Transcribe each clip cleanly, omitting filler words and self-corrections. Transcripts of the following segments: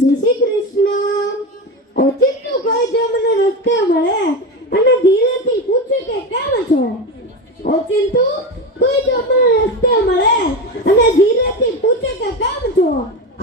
જય શ્રી કૃષ્ણ. ઓચિંતું કોઈ જો મને રસ્તે મળે અને ધીરેથી પૂછે કે કેમ છો? ઓચિંતું કોઈ જો મને રસ્તે મળે અને ધીરેથી પૂછે કે કેમ છો?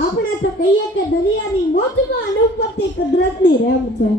આપણે તો કહીએ કે દરિયાની મોજમાં અને ઉપરથી કુદરતની રહેમ છે.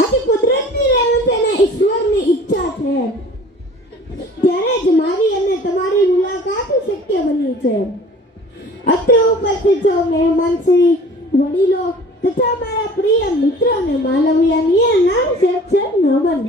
આથી કુદરતની રહેમ છે ને ઈશ્વરની ઈચ્છા છે ત્યારે જ મારી અને તમારી મુલાકાત શક્ય બની છે. અત્રે ઉપસ્થિત છો મહેમાન શ્રી વડીલો तथा हमारा प्रिय मित्रों ने मालविया नाम से नमन।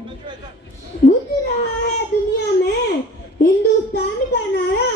गूंज रहा है दुनिया में हिंदुस्तान का नारा,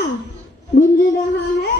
गूंज रहा है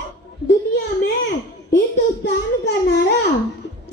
दुनिया में हिंदुस्तान का नारा,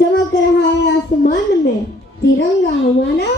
चमक रहा है आसमान में तिरंगा हमारा,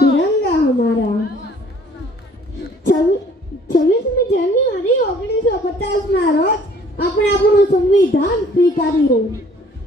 तिरंगा हमारा। 26 જાન્યુઆરી 1950 ના રોજ આપણે આપણું સંવિધાન સ્વીકાર્યું.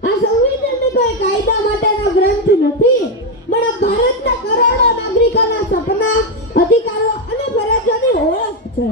આ સંવિધાન કોઈ કાયદા માટેનો ગ્રંથ નથી, પણ ભારતના કરોડો નાગરિકોના સપના, અધિકારો અને ફરજોની ઓળખ છે.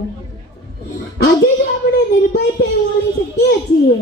આજે જ આપણે નિર્ભયથી બોલી શકીએ છીએ,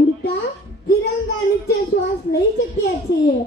ઉડતા તિરંગા નીચે શ્વાસ લઈ શકીએ છીએ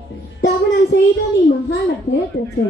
તો આપણા શહીદોની મહાન ભેટ છે.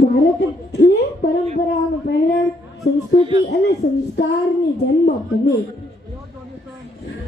ભારતને પરંપરાનું પહેરણ, સંસ્કૃતિ અને સંસ્કારની જન્મભૂમિ.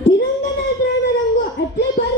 તિરંગાના 3 રંગો એટલે પર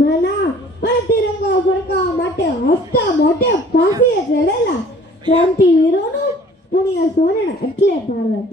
નાના પણ તિરંગો ફરકાવવા માટે હસતા મોઢે ફાંસીએ ચડેલા ક્રાંતિવીરોનું પુણ્ય સ્મરણ એટલે ભારત.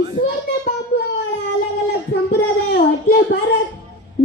ઈશ્વરને પામવાવાળા અલગ અલગ સંપ્રદાયો એટલે ભારત.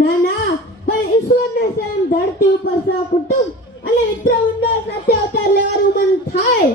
નાના પણ ઈશ્વરને સ્વયં ધરતી ઉપર સહકુટુંબ અને મિત્ર મંડળ સાથે અવતાર લેવાનું મન થાય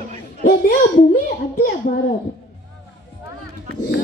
એ દેવભૂમિ એટલે ભારત.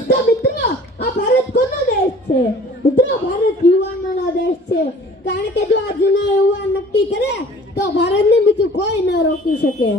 તો મિત્રો, આ ભારત કોનો દેશ છે? મિત્રો, ભારત યુવાનોનો દેશ છે, કારણ કે જો આ જૂનો યુવાન નક્કી કરે તો ભારતને બીજું કોઈ ન રોકી શકે.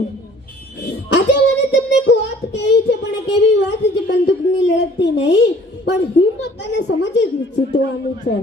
આજે મને તમને એક વાત કહી છે, પણ કેવી વાત છે? બંદૂકની લડતથી નહીં, પણ હિંમત અને સમજ જીતવાની છે.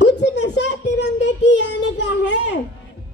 कुछ नशा तिरंगे की आन का है,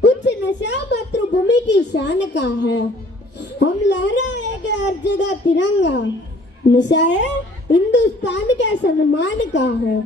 कुछ नशा मातृभूमि की शान का है. हम लहराएंगे हर जगह तिरंगा, नशा है हिंदुस्तान के सम्मान का है.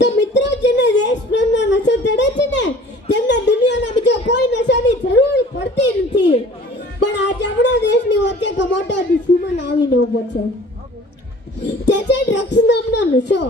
તો મિત્રો, જેને દેશ પ્રેમનો નશો ચડે છે ને તેમને દુનિયાના બીજો કોઈ નશાની જરૂર પડતી નથી. પણ આજે આપણા દેશની વચ્ચે એક મોટો દુશ્મન આવીને ઊભો છે, તે છે ડ્રગ્સ નામનો નશો.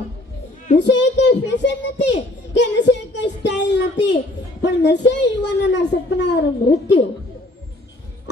નશો એ કોઈ ફેશન નથી કે નશો એ કોઈ સ્ટાઇલ નથી, પણ નશો યુવાનોના સપનાઓનું મૃત્યુ.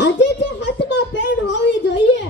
આજે જે હાથમાં પેન હોવી જોઈએ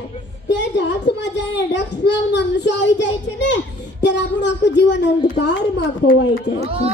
તે જ હાથમાં જ્યારે ડ્રગ્સ નામનો નશો આવી જાય છે ને ત્યારે આપણું આખું જીવન અંધકારમાં ખોવાઈ જાય છે.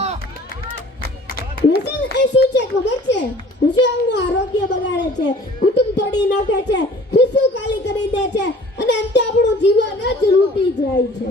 વ્યસન એ શું છે ખબર છે? નશો આપણું આરોગ્ય બગાડે છે, કુટુંબ તોડી નાખે છે, ખિસ્સું ખાલી કરી દે છે અને અંતે આપણું જીવન જ લૂંટી જાય છે.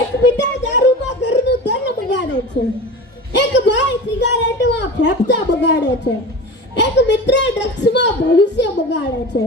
એક પિતા દારૂમાં ઘરનું ધન બગાડે છે, એક ભાઈ સિગારેટમાં ફેફસા બગાડે છે, એક મિત્ર ડ્રગ્સમાં ભવિષ્ય બગાડે છે.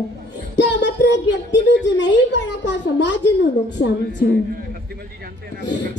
તો માત્ર એક વ્યક્તિનું જ નહીં પણ આખા સમાજનું નુકસાન છે.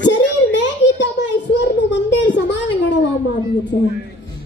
શરીરને ગીતામાં ઈશ્વરનું મંદિર સમાન ગણવામાં આવ્યું છે,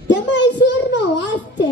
તેમાં ઈશ્વરનો વાસ છે.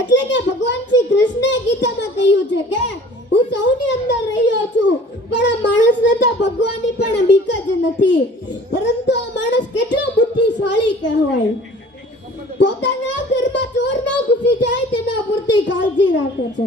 એટલે કે ભગવાન શ્રી કૃષ્ણે ગીતામાં કહ્યું છે કે હું સૌની અંદર રહ્યો છું, પણ આ માણસને તો ભગવાનની પણ બીક જ નથી. પરંતુ આ માણસ કેટલો બુદ્ધિશાળી કહેવાય. પોતાના ઘરમાં ચોર ન ઘૂસી જાય તેના પૂરતી કાળજી રાખે છે.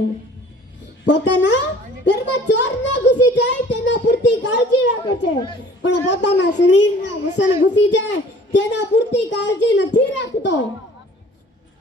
પોતાના ઘરમાં ચોર ન ઘૂસી જાય તેના પૂરતી કાળજી રાખે છે, પણ પોતાના શરીરમાં વ્યસન ઘૂસી જાય તેના પૂરતી કાળજી નથી રાખતો.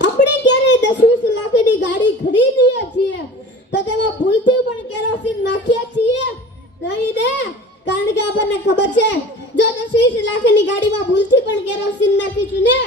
આપણે ક્યારે 10-20 લાખની ગાડી ખરીદીએ છીએ તો તેમાં ભૂલથી પણ કેરોસીન નાખીએ છીએ નહીં ને? કારણ કે આપણને ખબર છે જો 10-20 લાખની ગાડીમાં ભૂલથી પણ કેરોસીન નાખીશું ને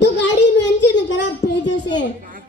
તો ગાડીનું એન્જિન ખરાબ થઈ જશે.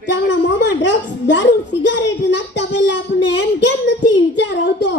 તો આપણા મોંમાં ડ્રગ્સ, દારૂ, સિગારેટ નાખતા પહેલા આપણને એમ કેમ નથી વિચાર આવતો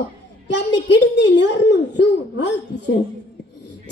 કે આપણી કિડની, લીવરનું શું હાલ થશે?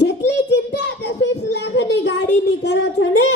જેટલી ચિંતા 10-20 લાખની ગાડીની કરો છો ને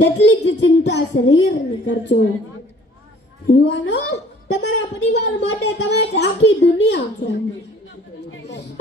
તેટલી જ ચિંતા શરીરની કરજો. યુવાનો, તમારા પરિવાર માટે તમે જ આખી દુનિયા છો.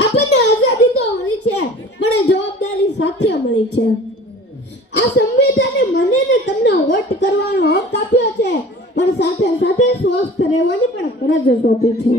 આપણને આઝાદી તો મળી છે પણ જવાબદારી સાથે મળી છે. આ સંવિધાને મને ને તમને વોટ કરવાનો હક આપ્યો છે, પણ સાથે સાથે સ્વસ્થ રહેવાની પણ ફરજ સોંપી છે.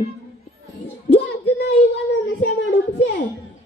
જો આજના યુવાનો નશામાં ડૂબશે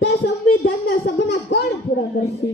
તો સંવિધાનના સપના કોણ પૂરા કરશે?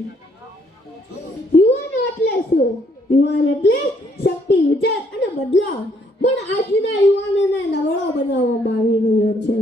યુવાનો એટલે શું? યુવાન એટલે શક્તિ, વિચાર અને બદલાવ. પણ આજના યુવાનોને નબળો બનાવવામાં આવી રહ્યો છે.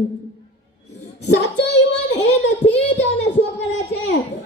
સાચો યુવાન એ નથી જેને શું કરે છે,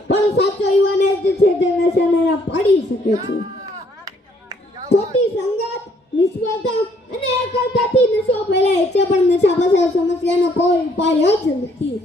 પણ સાચો યુવાન એ જ છે જે નશાને પાડી શકે છે. ખોટી સંગત, નિષ્ફળતા અને એકલતાથી નશો ફેલાય છે, પણ નશા પછી સમસ્યાનો કોઈ ઉપાય જ નથી.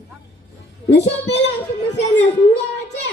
નશો પહેલા સમસ્યાને સુડાવે છે,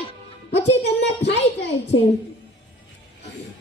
પછી તેમને ખાઈ જાય છે.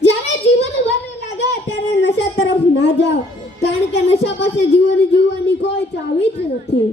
જ્યારે જીવન ભરે લાગે ત્યારે નશા તરફ ના જાઓ, કારણ કે નશા પાસે જીવન જીવવાની કોઈ ચાવી જ નથી.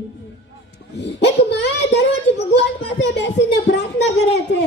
એક માએ દરરોજ ભગવાન પાસે બેસીને પ્રાર્થના કરે છે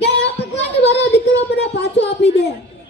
કે આ ભગવાન મારો દીકરો મને પાછો આપી દે.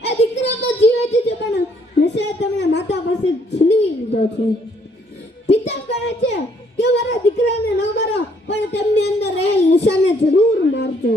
એ દીકરો તો જીવે છે પણ નશા તેમણે માતા પાસે છીનવી લીધો છે. પિતા કહે છે કે મારા દીકરાને ન મારો, પણ તેમની અંદર રહેલ નશાને જરૂર મારજો.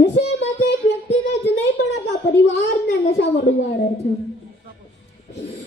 નશા માત્ર એક વ્યક્તિને જ નહીં પણ આખા પરિવારને નશામાં ડુબાડે છે.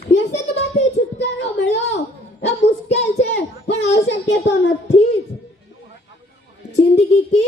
વ્યસનમાંથી છુટકારો મેળવો એ મુશ્કેલ છે, પણ અશક્ય તો નથી જ. जिंदगी की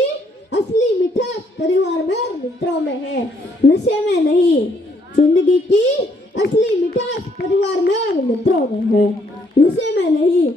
असली मिठास परिवार में और मित्रों में है, नशे में नहीं. जिंदगी की असली मिठास परिवार में और मित्रों में है, नशे में नहीं.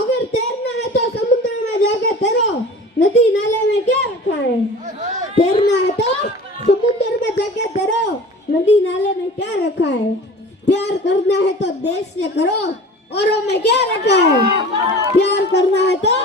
अगर तैरना है तो समुद्र में जाके तैरो, नदी नाले में क्या रखा है? तैरना है तो समुद्र में जाके तैरो, नदी नाले में क्या रखा है? प्यार करना है तो देश से करो, औरों में क्या रखा है? प्यार करना है तो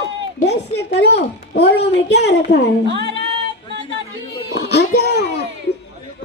देश से करो, औरों में क्या रखा है?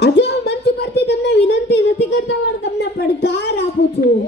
આજે હું મંચ પરથી તમને વિનંતી નથી કરતો, પણ તમને પડકાર આપું છું.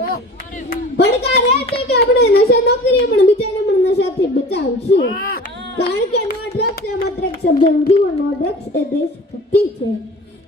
પડકાર એ છે કે આપણે નશા ન કરીએ, પણ બીજાને પણ નશાથી બચાવશું. કારણ કે નો ડ્રગ્સ એ માત્ર એક શબ્દ નથી, પણ નો ડ્રગ્સ એ દેશભક્તિ છે.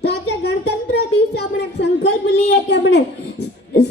તો આજે ગણતંત્ર દિવસે આપણે એક સંકલ્પ લઈએ કે આપણે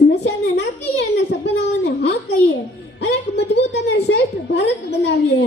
નશાને ના કહીએ અને સપનાઓને હા કહીએ અને એક મજબૂત અને શ્રેષ્ઠ ભારત બનાવીએ.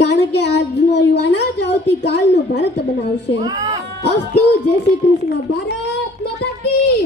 કારણ કે આજનો યુવાન જ આવતીકાલનું ભારત બનાવશે. અસ્તુ. જય શ્રી કૃષ્ણ. ભારત માતા કી,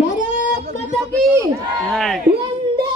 ભારત માતા કી. વંદે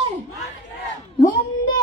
વંદે.